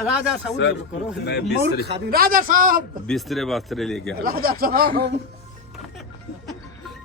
राजा साहब सर, करो मैं मूर्ख बिस्तर- आदमी। राजा साहब बिस्तरे वास्तरे लेके आ राजा साहब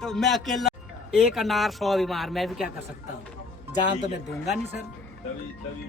तो मैं अकेला एक अनार 100 बीमार, मैं भी क्या कर सकता हूँ। जान तो मैं दूंगा नहीं सर,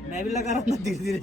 मैं भी लगा रहा हूँ धीरे धीरे।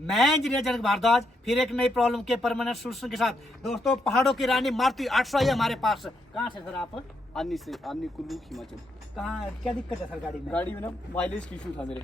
मैं इंजीनियर जनक भारद्वाज फिर एक नई प्रॉब्लम के परमानेंट सोल्यूशन के साथ। दोस्तों पहाड़ों की रानी मारुति 800 है हमारे पास। कहाँ से सर आप? आनी से, आनी कुल्लू हिमाचल। कहाँ क्या दिक्कत है सर गाड़ी में? गाड़ी में ना माइलेज की इशू था मेरे।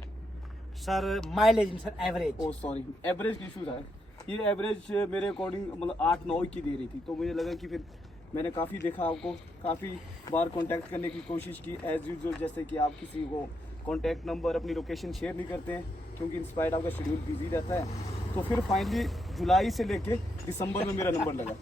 Sir mileage sir average? Oh sorry, average की इशू था। ये एवरेज मेरे अकॉर्डिंग मतलब 8-9 की दे रही थी, तो मुझे लगा कि फिर मैंने काफ़ी देखा, आपको काफ़ी बार कांटेक्ट करने की कोशिश की एज यूजुअल। जैसे कि आप किसी को कांटेक्ट नंबर, अपनी लोकेशन शेयर नहीं करते हैं क्योंकि इंस्पायर्ड आपका शेड्यूल बिजी रहता है। तो फिर फाइनली जुलाई से लेके दिसंबर में मेरा नंबर लगा।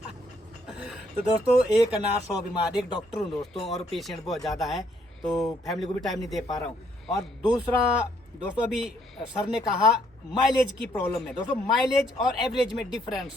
तो दोस्तों एक अनार 100 बीमार, एक डॉक्टर हूँ दोस्तों और पेशेंट बहुत ज़्यादा है, तो फैमिली को भी टाइम नहीं दे पा रहा हूँ। और दूसरा दोस्तों अभी सर ने कहा माइलेज की प्रॉब्लम है। दोस्तों माइलेज और एवरेज में डिफरेंस,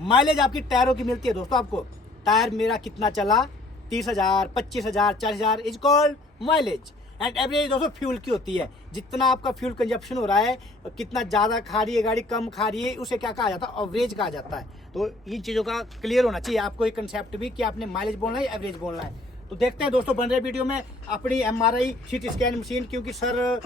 माइलेज आपकी टायरों की मिलती है दोस्तों आपको। टायर मेरा कितना चला, 30,000, 25,000, 40,000 is called mileage. And average दोस्तों फ्यूल की होती है, जितना आपका फ्यूल कंजप्शन हो रहा है, कितना ज़्यादा खा रही है गाड़ी, कम खा रही है, उसे क्या कहा जाता है, एवरेज कहा जाता है। तो इन चीज़ों का क्लियर होना चाहिए आपको, एक कंसेप्ट भी कि आपने माइलेज बोलना है या एवरेज बोलना है। तो देखते हैं दोस्तों बन रहे वीडियो में अपनी MRI सीटी स्कैन मशीन, क्योंकि सर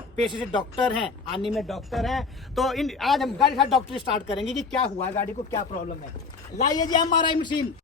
पेशे से डॉक्टर हैं, आनी में डॉक्टर हैं। तो आज हम गाड़ी के साथ डॉक्टर स्टार्ट करेंगे कि क्या हुआ है, गाड़ी को क्या प्रॉब्लम है। लाइए जी MRI मशीन।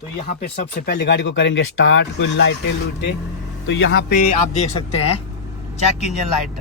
तो यहाँ पे सबसे पहले गाड़ी को करेंगे स्टार्ट, कोई लाइटें लूटे। तो यहाँ पे आप देख सकते हैं चेक इंजन लाइट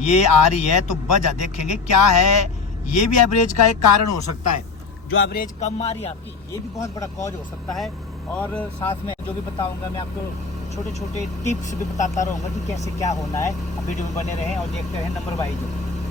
ये आ रही है, तो वजह देखेंगे क्या है। ये भी एवरेज का एक कारण हो सकता है, जो एवरेज कम आ रही है आपकी, ये भी बहुत बड़ा कॉज हो सकता है। और साथ में जो भी बताऊंगा मैं आपको छोटे छोटे टिप्स भी बताता रहूँगा कि कैसे क्या होना है। आप वीडियो में बने रहें और देखते रहें नंबर वाइज,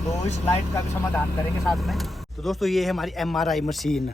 तो इस लाइट का भी समाधान करेंगे साथ में। तो दोस्तों ये है हमारी MRI मशीन,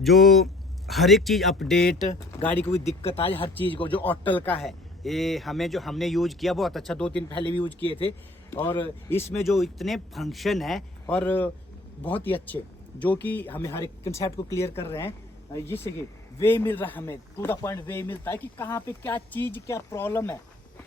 जो हर एक चीज़ अपडेट, गाड़ी को कोई दिक्कत आए हर चीज़ को, जो ऑटल का है ये हमें, जो हमने यूज किया बहुत अच्छा, 2-3 पहले भी यूज किए थे। और इसमें जो इतने फंक्शन है और बहुत ही अच्छे, जो कि हमें हर एक कंसेप्ट को क्लियर कर रहे हैं, जिससे कि वे मिल रहा है, हमें टू द पॉइंट वे मिलता है कि कहाँ पे क्या चीज़ क्या प्रॉब्लम है।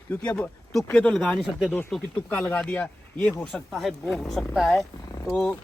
क्योंकि अब तुक्के तो लगा नहीं सकते दोस्तों कि तुक्का लगा दिया, ये हो सकता है वो हो सकता है। तो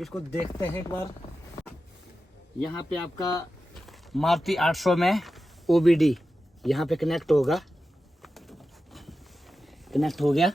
इसको देखते हैं एक बार। यहाँ पे आपका मारुति 800 में OBD यहाँ पे कनेक्ट होगा, कनेक्ट हो गया।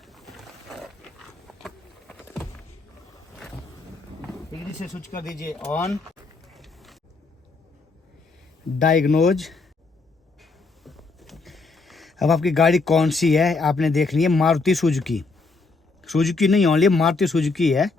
डिग्री से स्विच कर दीजिए ऑन। डायग्नोज। अब आपकी गाड़ी कौन सी है आपने देखनी है, मारुति सुजुकी, सुजुकी नहीं ओनली मारुति सुजुकी है।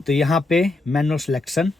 तो यहाँ पे मैनुअल सिलेक्शन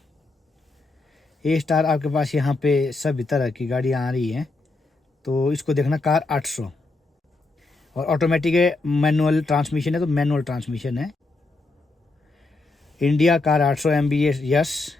A* आपके पास यहाँ पे सभी तरह की गाड़ियाँ आ रही हैं, तो इसको देखना कार 800। और ऑटोमेटिक है, मैनुअल ट्रांसमिशन है, तो मैनुअल ट्रांसमिशन है। India car 800 MBA yes.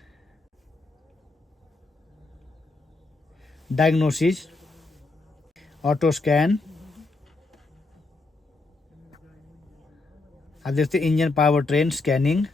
Diagnosis, auto scan. अब देखते engine power train scanning,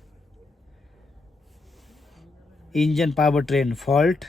engine power train fault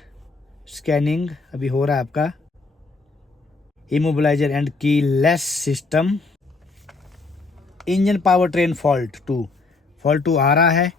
scanning अभी हो रहा है आपका। Immobiliser and keyless system, engine power train fault 2 आ रहा है,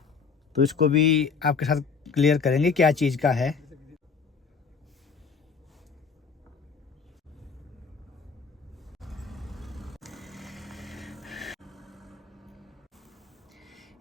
तो इसको भी आपके साथ क्लियर करेंगे क्या चीज़ का है।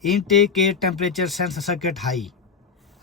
Intake air temperature sensor circuit high,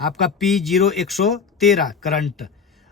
आपका P0 113 करंट।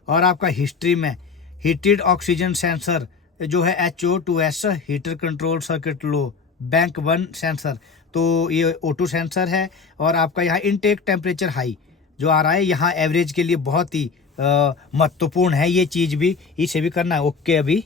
और आपका हिस्ट्री में हीटेड ऑक्सीजन सेंसर जो है HO2S हीटर कंट्रोल सर्किट लो, बैंक 1 सेंसर, तो ये O2 सेंसर है। और आपका यहाँ इनटेक टेम्परेचर हाई जो आ रहा है, यहाँ एवरेज के लिए बहुत ही महत्वपूर्ण है ये चीज़ भी, इसे भी करना है। ओके अभी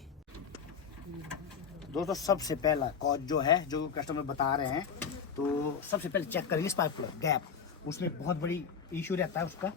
दोस्तों सबसे पहला कॉज जो है, जो कस्टमर बता रहे हैं, तो सबसे पहले चेक करेंगे स्पार्क प्लग गैप, उसमें बहुत बड़ी इशू रहता है उसका।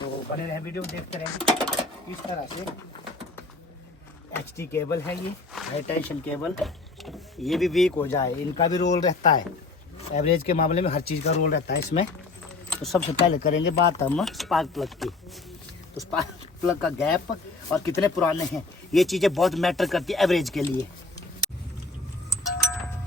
तो बने रहे वीडियो में देखते रहेंगे। इस तरह से HT केबल है, ये हाई टेंशन केबल, ये भी वीक हो जाए, इनका भी रोल रहता है। एवरेज के मामले में हर चीज़ का रोल रहता है इसमें। तो सबसे पहले करेंगे बात हम स्पार्क प्लग की। तो स्पार्क प्लग का गैप और कितने पुराने हैं, ये चीज़ें बहुत मैटर करती है एवरेज के लिए।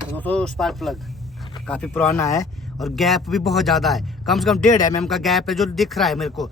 तो दोस्तों स्पार्क प्लग काफ़ी पुराना है और गैप भी बहुत ज़्यादा है, कम से कम 1.5 mm का गैप है जो दिख रहा है मेरे को।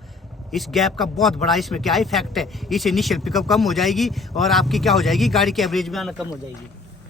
इस गैप का बहुत बड़ा इसमें क्या इफेक्ट है, इस इनिशियल पिकअप कम हो जाएगी और आपकी क्या हो जाएगी, गाड़ी की एवरेज भी आना कम हो जाएगी।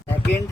सेकंड,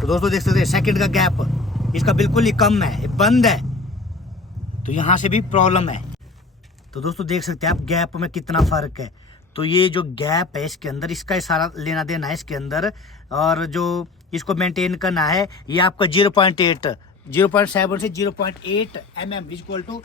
तो दोस्तों देख सकते हैं सेकंड का गैप इसका बिल्कुल ही कम है, बंद है, तो यहाँ से भी प्रॉब्लम है। तो दोस्तों देख सकते हैं आप गैप में कितना फ़र्क है। तो ये जो गैप है इसके अंदर, इसका सारा लेना देना है इसके अंदर, और जो इसको मेंटेन करना है ये आपका 0.7 से 0.8 mm इक्वल टू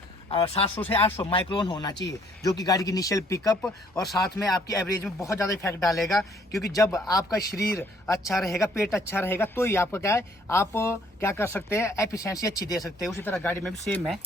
700 से 800 माइक्रोन होना चाहिए, जो कि गाड़ी की इनिशियल पिकअप और साथ में आपकी एवरेज में बहुत ज़्यादा इफेक्ट डालेगा। क्योंकि जब आपका शरीर अच्छा रहेगा, पेट अच्छा रहेगा, तो ही आपका क्या है, आप क्या कर सकते हैं, एफिशिएंसी अच्छी दे सकते हैं। उसी तरह गाड़ी में भी सेम है।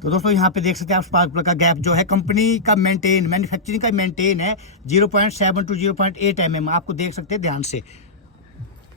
तो दोस्तों यहाँ पे देख सकते हैं आप स्पार्क प्लग का गैप जो है कंपनी का मैन्युफैक्चरिंग का मेंटेन है 0.7 to 0.8 mm, आपको देख सकते हैं ध्यान से।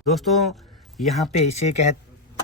दोस्तों यहाँ पे इसे क्या है,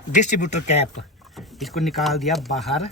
डिस्ट्रीब्यूटर कैप, इसको निकाल दिया बाहर।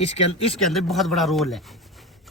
इसके अंदर बहुत बड़ा रोल है,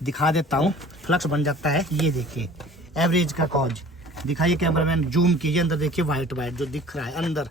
दिखा देता हूँ। फ्लक्स बन जाता है, ये देखिए एवरेज का कॉज दिखाइए, कैमरामैन जूम कीजिए, अंदर देखिए वाइट जो दिख रहा है अंदर,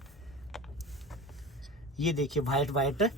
ये देखिए वाइट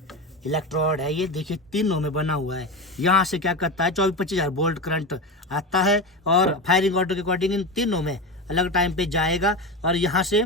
इलेक्ट्रोड है, ये देखिए तीनों में बना हुआ है। यहाँ से क्या करता है 24-25 हज़ार वोल्ट करंट आता है और फायरिंग ऑर्डर के अकॉर्डिंग इन तीनों में अलग टाइम पे जाएगा और यहाँ से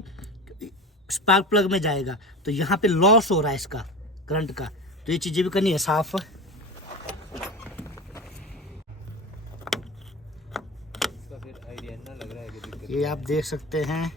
स्पार्क प्लग में जाएगा। तो यहाँ पे लॉस हो रहा है इसका करंट का, तो ये चीज़ें भी करनी है साफ। ये आप देख सकते हैं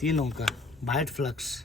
तीनों का वाइट फ्लक्स।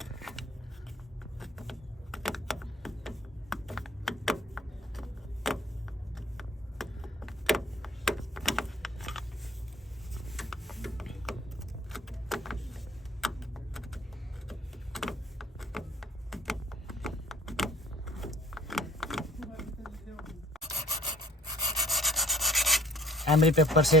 एमरी पेपर से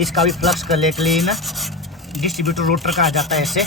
इसका भी फ्लक्स कर ले क्लीन। डिस्ट्रीब्यूटर रोटर कहा जाता है इसे,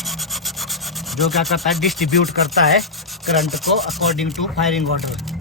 जो क्या करता है, डिस्ट्रीब्यूट करता है करंट को अकॉर्डिंग टू फायरिंग ऑर्डर।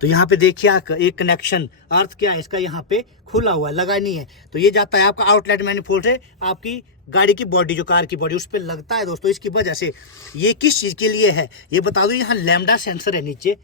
तो यहाँ पे देखिए एक कनेक्शन अर्थ क्या है इसका, यहाँ पे खुला हुआ है, लगा नहीं है। तो ये जाता है आपका आउटलेट मैनिफोल्ड से आपकी गाड़ी की बॉडी, जो कार की बॉडी, उस पर लगता है दोस्तों। इसकी वजह से ये किस चीज़ के लिए है ये बता दूँ, यहाँ लैम्डा सेंसर है नीचे,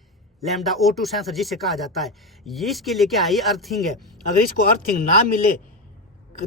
लैम्डा O2 सेंसर जिसे कहा जाता है। ये इसके लिए क्या है, ये अर्थिंग है। अगर इसको अर्थिंग ना मिले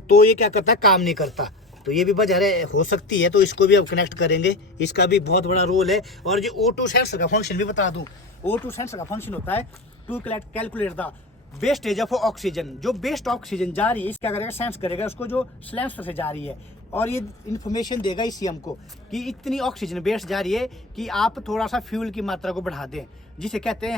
तो ये क्या करता है, काम नहीं करता। तो ये भी वजह हो सकती है, तो इसको भी अब कनेक्ट करेंगे, इसका भी बहुत बड़ा रोल है। और जो O2 सेंसर का फंक्शन भी बता दूं, O2 सेंसर का फंक्शन होता है to calculate the wastage of oxygen. जो वेस्ट ऑक्सीजन जा रही है इसका करेगा, सेंस करेगा उसको, जो सिलेंडर से जा रही है, और ये इन्फॉर्मेशन देगा इसी हमको कि इतनी ऑक्सीजन वेस्ट जा रही है कि आप थोड़ा सा फ्यूल की मात्रा को बढ़ा दें, जिसे कहते हैं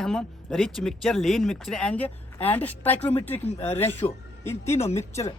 हम rich mixture, lean mixture and stoichiometric ratio. इन तीनों मिक्सचर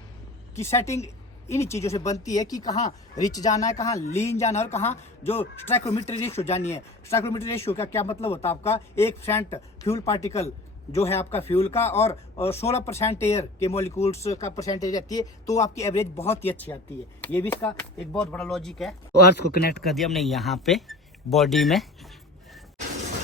की सेटिंग इन चीज़ों से बनती है कि कहाँ रिच जाना है, कहाँ लीन जाना है और कहाँ जो स्टाइक्रोमेट्रिक रेशियो जानी है। स्टाइक्रोमेट्रिक रेशियो का क्या मतलब होता है, आपका 1% फ्यूल पार्टिकल जो है आपका फ्यूल का और 16% एयर के मॉलिक्यूल्स का परसेंटेज रहती है, तो आपकी एवरेज बहुत ही अच्छी आती है। ये भी इसका एक बहुत बड़ा लॉजिक है। तो अर्थ को कनेक्ट कर दिया हमने यहाँ पे बॉडी में,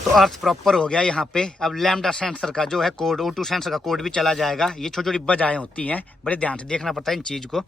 तो अर्थ प्रॉपर हो गया यहाँ पे। अब लैम्डा सेंसर का जो है कोड, O2 सेंसर का कोड भी चला जाएगा। ये छोटी छोटी बजाएं होती हैं, बड़े ध्यान से देखना पड़ता है इन चीज़ को,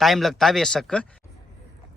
टाइम लगता है बेशक।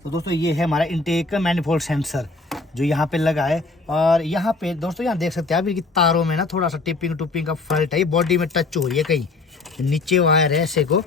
तो दोस्तों ये है हमारा इनटेक मैनिफोल्ड सेंसर जो यहाँ पे लगा है। और यहाँ पे दोस्तों यहाँ देख सकते हैं आप, इनकी तारों में ना थोड़ा सा टिपिंग का फॉल्ट है, बॉडी में टच हो रही है कहीं, नीचे वायर है ऐसे को।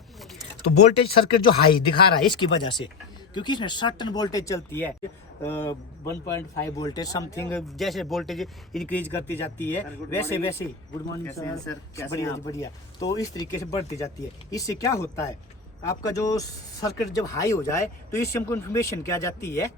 तो वोल्टेज सर्किट जो हाई दिखा रहा है इसकी वजह से, क्योंकि इसमें सर्टन वोल्टेज चलती है 1.5 वोल्टेज समथिंग। जैसे वोल्टेज इंक्रीज करती जाती है वैसे वैसे, गुड मॉर्निंग सर, बढ़िया। तो इस तरीके से बढ़ती जाती है। इससे क्या होता है, आपका जो सर्किट जब हाई हो जाए तो इससे हमको इन्फॉर्मेशन क्या जाती है,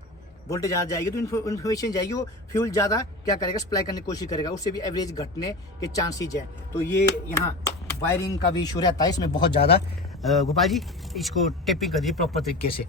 वोल्टेज आ जाएगी तो इन्फॉर्मेशन जाएगी, वो फ्यूल ज़्यादा क्या करेगा, सप्लाई करने की कोशिश करेगा, उससे भी एवरेज घटने के चांसेज है। तो ये यहाँ वायरिंग का भी इशू रहता है इसमें बहुत ज़्यादा, गोपाल जी इसको टेपिंग कर दीजिए प्रॉपर तरीके से,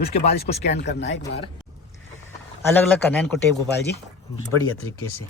उसके बाद इसको स्कैन करना है एक बार, अलग अलग करना है इनको टेप गोपाल जी बढ़िया तरीके से।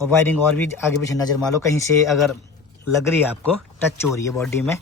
और वायरिंग और भी आगे पीछे नज़र मारो, कहीं से अगर लग रही है आपको टच हो रही है बॉडी में,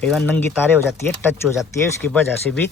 कई बार नंगी तारे हो जाती है, टच हो जाती है, उसकी वजह से भी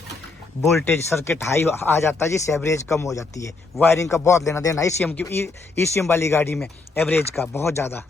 वोल्टेज सर्किट हाई आ जाता है जिससे एवरेज कम हो जाती है। वायरिंग का बहुत लेना देना ईसीएम की, ईसीएम वाली गाड़ी में एवरेज का बहुत ज़्यादा,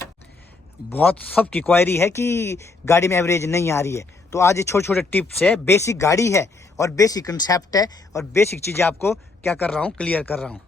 बहुत सबकी क्वायरी है कि गाड़ी में एवरेज नहीं आ रही है। तो आज ये छोटे छोटे टिप्स है, बेसिक गाड़ी है और बेसिक कंसेप्ट है और बेसिक चीज़ें आपको क्या कर रहा हूँ, क्लियर कर रहा हूँ।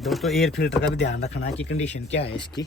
दोस्तों एयर फिल्टर का भी ध्यान रखना है कि कंडीशन क्या है इसकी,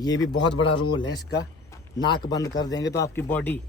ये भी बहुत बड़ा रोल है इसका। नाक बंद कर देंगे तो आपकी बॉडी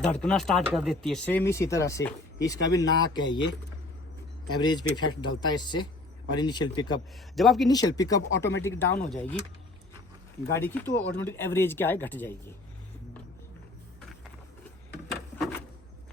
धड़कना स्टार्ट कर देती है, सेम इसी तरह से इसका भी नाक है, ये एवरेज पे इफेक्ट डलता है इससे। और इनिशियल पिकअप, जब आपकी इनिशियल पिकअप ऑटोमेटिक डाउन हो जाएगी गाड़ी की तो ऑटोमेटिक एवरेज क्या है घट जाएगी।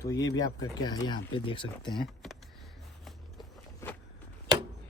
तो ये भी आपका क्या है यहाँ पे देख सकते हैं,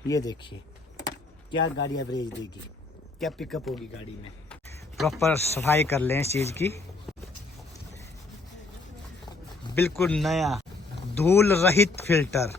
ये देखिए क्या गाड़ी एवरेज देगी, क्या पिकअप होगी गाड़ी में। प्रॉपर सफाई कर लें इस चीज़ की, बिल्कुल नया धूल रहित फिल्टर।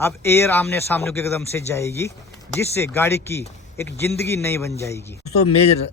अब एयर आमने सामने के एकदम से जाएगी जिससे गाड़ी की एक जिंदगी नई बन जाएगी। तो मेजर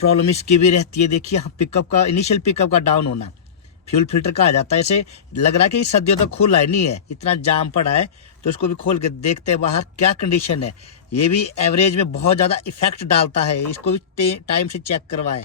प्रॉब्लम इसकी भी रहती है, देखिए पिकअप का, इनिशियल पिकअप का डाउन होना, फ्यूल फिल्टर कहा जाता है इसे। लग रहा है कि सदियों तक खुला ही नहीं है, इतना जाम पड़ा है, तो इसको भी खोल के देखते हैं बाहर क्या कंडीशन है। ये भी एवरेज में बहुत ज़्यादा इफेक्ट डालता है, इसको भी टाइम से चेक करवाएं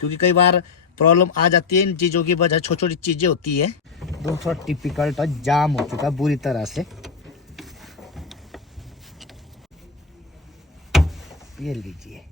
क्योंकि कई बार प्रॉब्लम आ जाती है इन चीज़ों की वजह, छोटी छोटी चीज़ें होती है। दोस्तों टिपिकल टच जाम हो चुका बुरी तरह से, ये लीजिए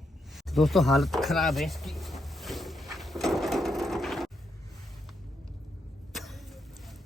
दोस्तों हालत खराब है इसकी।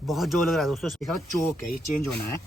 बहुत जोर लग रहा है दोस्तों, इसका चोक है, ये चेंज होना है।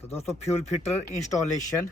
तो दोस्तों फ्यूल फिल्टर इंस्टॉलेशन,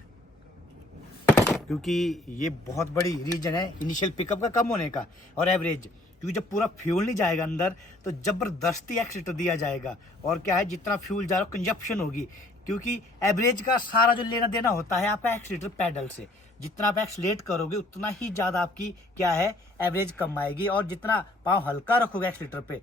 क्योंकि ये बहुत बड़ी रीजन है इनिशियल पिकअप का कम होने का और एवरेज, क्योंकि जब पूरा फ्यूल नहीं जाएगा अंदर तो जबरदस्ती एक्सीटर दिया जाएगा और क्या है जितना फ्यूल जा रहा है कंजप्शन होगी, क्योंकि एवरेज का सारा जो लेना देना होता है आपका एक्सीटर पैडल से। जितना आप एक्सलेट करोगे उतना ही ज़्यादा आपकी क्या है एवरेज कम आएगी, और जितना पाँव हल्का रखोगे एक्सीटर पे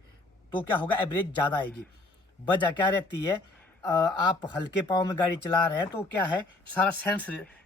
तो क्या होगा एवरेज ज़्यादा आएगी। वजह क्या रहती है, आप हल्के पाँव में गाड़ी चला रहे हैं तो क्या है सारा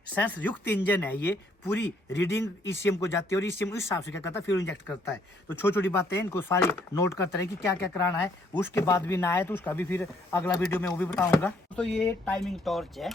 सेंस युक्त इंजन है, ये पूरी रीडिंग ईसीएम को जाती है और ईसीएम उस हिसाब से क्या करता है फ्यूल इंजेक्ट करता है। तो छोटी छोटी बातें इनको सारी नोट करते रहे कि क्या क्या कराना है, उसके बाद भी ना आए तो उसका भी फिर अगला वीडियो में वो भी बताऊंगा। तो ये टाइमिंग टॉर्च है,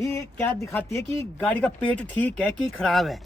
ये क्या दिखाती है कि गाड़ी का पेट ठीक है कि खराब है,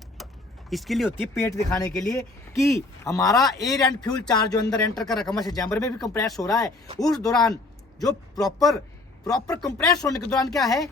इसके लिए होती है पेट दिखाने के लिए कि हमारा एयर एंड फ्यूल चार्ज जो अंदर एंटर कर रखा है चैम्बर में भी कंप्रेस हो रहा है, उस दौरान जो प्रॉपर कंप्रेस होने के दौरान क्या है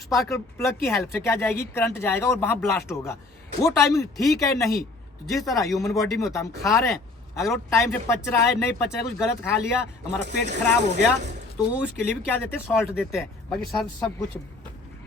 स्पार्कल प्लग की हेल्प से क्या जाएगी करंट जाएगा और वहां ब्लास्ट होगा। वो टाइमिंग ठीक है नहीं, तो जिस तरह ह्यूमन बॉडी में होता है, हम खा रहे हैं अगर वो टाइम से पच रहा है नहीं पच रहा है, कुछ गलत खा लिया हमारा पेट खराब हो गया तो वो उसके लिए भी क्या देते हैं सॉल्ट देते हैं। बाकी सब कुछ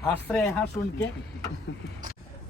हंस रहे हैं सुन के।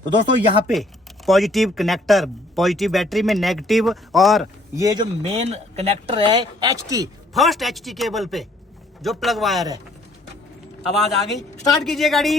तो दोस्तों यहाँ पे पॉजिटिव कनेक्टर, पॉजिटिव बैटरी में नेगेटिव, और ये जो मेन कनेक्टर है HT फर्स्ट HT केबल पे जो प्लग वायर है। आवाज आ गई, स्टार्ट कीजिए गाड़ी,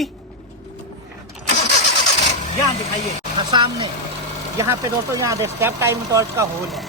यहाँ दिखाइए सामने, यहाँ पे दोस्तों यहाँ दे स्टेप टाइमिंग टॉर्च का होल है,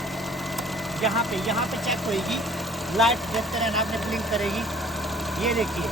यहाँ पे चेक होगी, लाइट देखते रहना आपने ब्लिंक करेगी, ये देखिए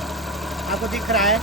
आपको दिख रहा है,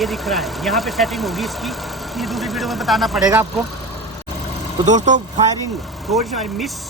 ये दिख रहा है, यहाँ पे सेटिंग होगी इसकी, ये दूसरी वीडियो में बताना पड़ेगा आपको। तो दोस्तों फायरिंग थोड़ी सी मिस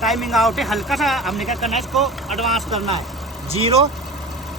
टाइमिंग आउट है, हल्का सा हमने क्या करना है इसको एडवांस करना है, 0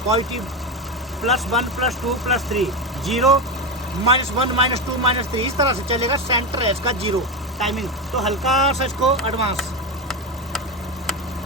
पॉजिटिव +1 +2 +3 0 -1 -2 -3 इस तरह से चलेगा, सेंटर है इसका 0 टाइमिंग, तो हल्का सा इसको एडवांस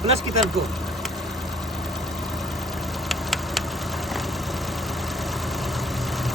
प्लस की तरफ को।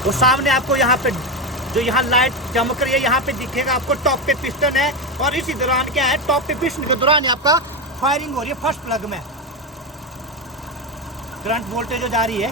तो सामने आपको यहाँ पे जो यहाँ लाइट चमक रही है यहाँ पे दिखेगा आपको टॉप पे पिस्टन है, और इसी दौरान क्या है टॉप पे पिस्टन के दौरान आपका फायरिंग हो रही है फर्स्ट प्लग में, करंट वोल्टेज जो जा रही है।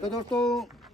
तो दोस्तों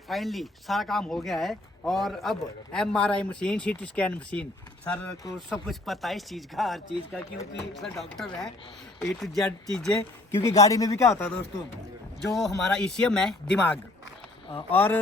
फाइनली सारा काम हो गया है, और अब MRI machine, CT scan machine, sir को सब कुछ पता है इस चीज़ का, हर चीज़ का, क्योंकि सर डॉक्टर है, A to Z चीज़ें, क्योंकि गाड़ी में भी क्या होता है दोस्तों, जो हमारा ECM है दिमाग, और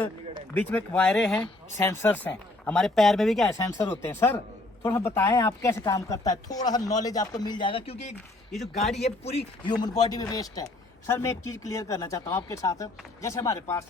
बीच में वायरें हैं, सेंसर्स हैं, हमारे पैर में भी क्या है, सेंसर होते हैं। सर थोड़ा बताएं आप कैसे काम करता है, थोड़ा सा नॉलेज आपको मिल जाएगा, क्योंकि ये जो गाड़ी है पूरी ह्यूमन बॉडी में वेस्ट है। सर मैं एक चीज़ क्लियर करना चाहता हूँ आपके साथ, जैसे हमारे पास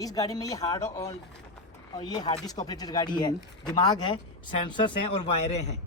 इस गाड़ी में ये हार्ड और ये हार्ड डिस्क ऑपरेटेड गाड़ी है, दिमाग है, सेंसर्स हैं और वायरें हैं।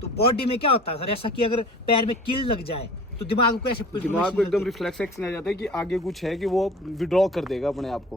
तो बॉडी में क्या होता है सर, ऐसा कि अगर पैर में कील लग जाए तो दिमाग को ऐसे, दिमाग को एकदम रिफ्लेक्स एक्शन आ जाता है कि आगे कुछ है कि वो विड्रॉ कर देगा अपने आप को,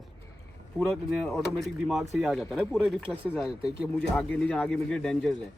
पूरा ऑटोमेटिक दिमाग से ही आ जाता है ना, पूरे रिफ्लेक्सेस आ जाते हैं कि मुझे आगे नहीं जाना, आगे मेरे लिए डेंजर है,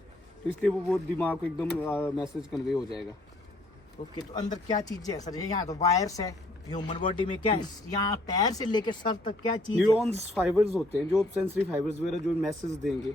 तो इसलिए वो दिमाग को एकदम मैसेज कन्वे हो जाएगा। ओके, तो अंदर क्या चीज़ें है सर? यहाँ तो वायर्स है, ह्यूमन बॉडी में क्या है, यहाँ पैर से लेकर सर तक क्या चीज़ है? न्यूरॉन्स फाइबर्स होते हैं जो सेंसरी फाइबर्स वगैरह जो मैसेज देंगे।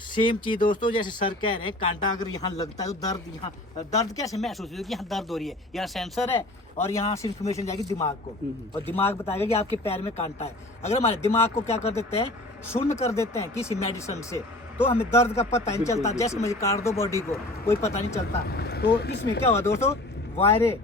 सेम चीज दोस्तों, जैसे सर कह रहे हैं कांटा अगर यहाँ लगता है तो दर्द, यहाँ दर्द कैसे महसूस होती है कि यहाँ दर्द हो रही है, यहाँ सेंसर है और यहाँ से इंफॉर्मेशन जाएगी दिमाग को, और दिमाग बताएगा कि आपके पैर में कांटा है। अगर हमारे दिमाग को क्या कर देते हैं, शून्य कर देते हैं किसी मेडिसिन से, तो हमें दर्द का पता नहीं चलता, जैसे मुझे काट दो बॉडी को कोई पता नहीं चलता। तो इसमें क्या हुआ दोस्तों, वायरे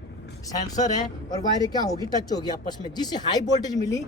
सेंसर है और वायरे क्या होगी, टच होगी आपस में, जिससे हाई वोल्टेज मिली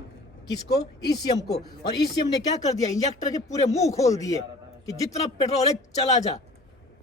किसको, ईसीएम को, और ईसीएम ने क्या कर दिया, इंजेक्टर के पूरे मुंह खोल दिए कि जितना पेट्रोल है चला जा।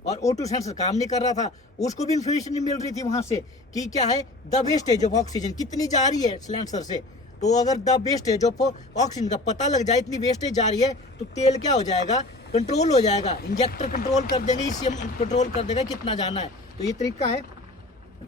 और O2 सेंसर काम नहीं कर रहा था, उसको भी इंफॉर्मेशन नहीं मिल रही थी वहां से कि क्या है, द वेस्टेज ऑफ ऑक्सीजन कितनी जा रही है सिलेंडर से। तो अगर द वेस्टेज ऑफ ऑक्सीजन का पता लग जाए, इतनी वेस्टेज जा रही है, तो तेल क्या हो जाएगा, कंट्रोल हो जाएगा, इंजेक्टर कंट्रोल कर देंगे, ईसीएम कंट्रोल कर देगा कितना जाना है। तो ये तरीका है।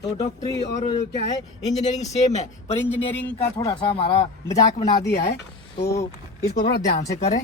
तो डॉक्टरी और क्या है, इंजीनियरिंग सेम है, पर इंजीनियरिंग का थोड़ा सा हमारा मजाक बना दिया है, तो इसको थोड़ा ध्यान से करें।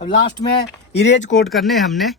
अब लास्ट में इरेज कोड करने हमने,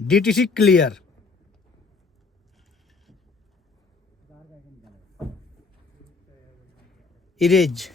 DTC क्लियर, इरेज।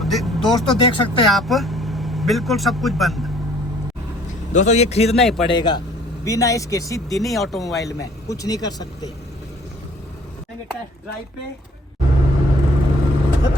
तो दोस्तों देख सकते हैं आप, बिल्कुल सब कुछ बंद। दोस्तों ये खरीदना ही पड़ेगा, बिना इसके सिद्धि नहीं, ऑटोमोबाइल में कुछ नहीं कर सकते। टेस्ट ड्राइव पे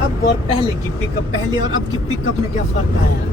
अब और पहले की पिकअप, पहले और अब की पिकअप में क्या फर्क आया?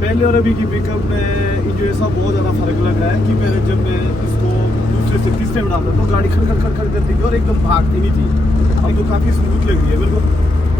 पहले और अभी की पिकअप में जो ऐसा बहुत ज़्यादा फर्क लग रहा है कि पहले जब मैं इसको दूसरे से तीसरे में डालता तो गाड़ी खड़ खड़ खड़ खड़ करती थी और एकदम भागती नहीं थी, अब तो काफ़ी स्मूथ लग रही है मेरे को।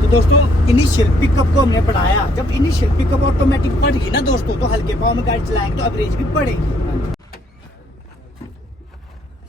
तो दोस्तों इनिशियल पिकअप को हमने बढ़ाया, जब इनिशियल पिकअप ऑटोमेटिक बढ़ेगी ना दोस्तों, तो हल्के पाँव में गाड़ी चलाएंगे तो एवरेज भी बढ़ेगी।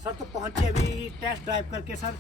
सर तो पहुंचे अभी टेस्ट ड्राइव करके, सर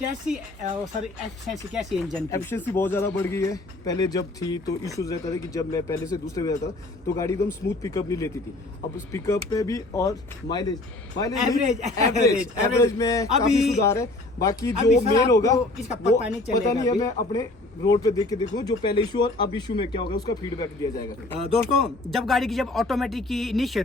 कैसी सर एफिशिएंसी कैसी इंजन की? एफिशिएंसी बहुत ज़्यादा बढ़ गई है। पहले जब थी तो इश्यूज रहता था कि जब मैं पहले से दूसरे में रहता तो गाड़ी एकदम स्मूथ पिकअप नहीं लेती थी, अब उस पिकअप पे भी और माइलेज एवरेज में काफी सुधार है। बाकी जो मेन होगा इसका वो पता नहीं है, मैं अपने रोड पे देख के देखूँ जो पहले इशू और अब इशू में क्या होगा उसका फीडबैक दिया जाएगा। दोस्तों जब गाड़ी की जब ऑटोमेटिक की इनिशियल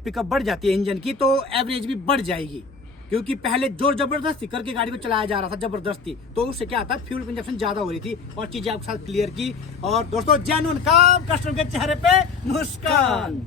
पिकअप बढ़ जाती है इंजन की, तो एवरेज भी बढ़ जाएगी, क्योंकि पहले जोर जबरदस्ती करके गाड़ी को चलाया जा रहा था, जबरदस्ती, तो उससे क्या था, फ्यूल कंजप्शन ज्यादा हो रही थी, और चीजें आपके साथ क्लियर की। और दोस्तों जेन्युइन काम, कस्टमर के चेहरे पे मुस्कान।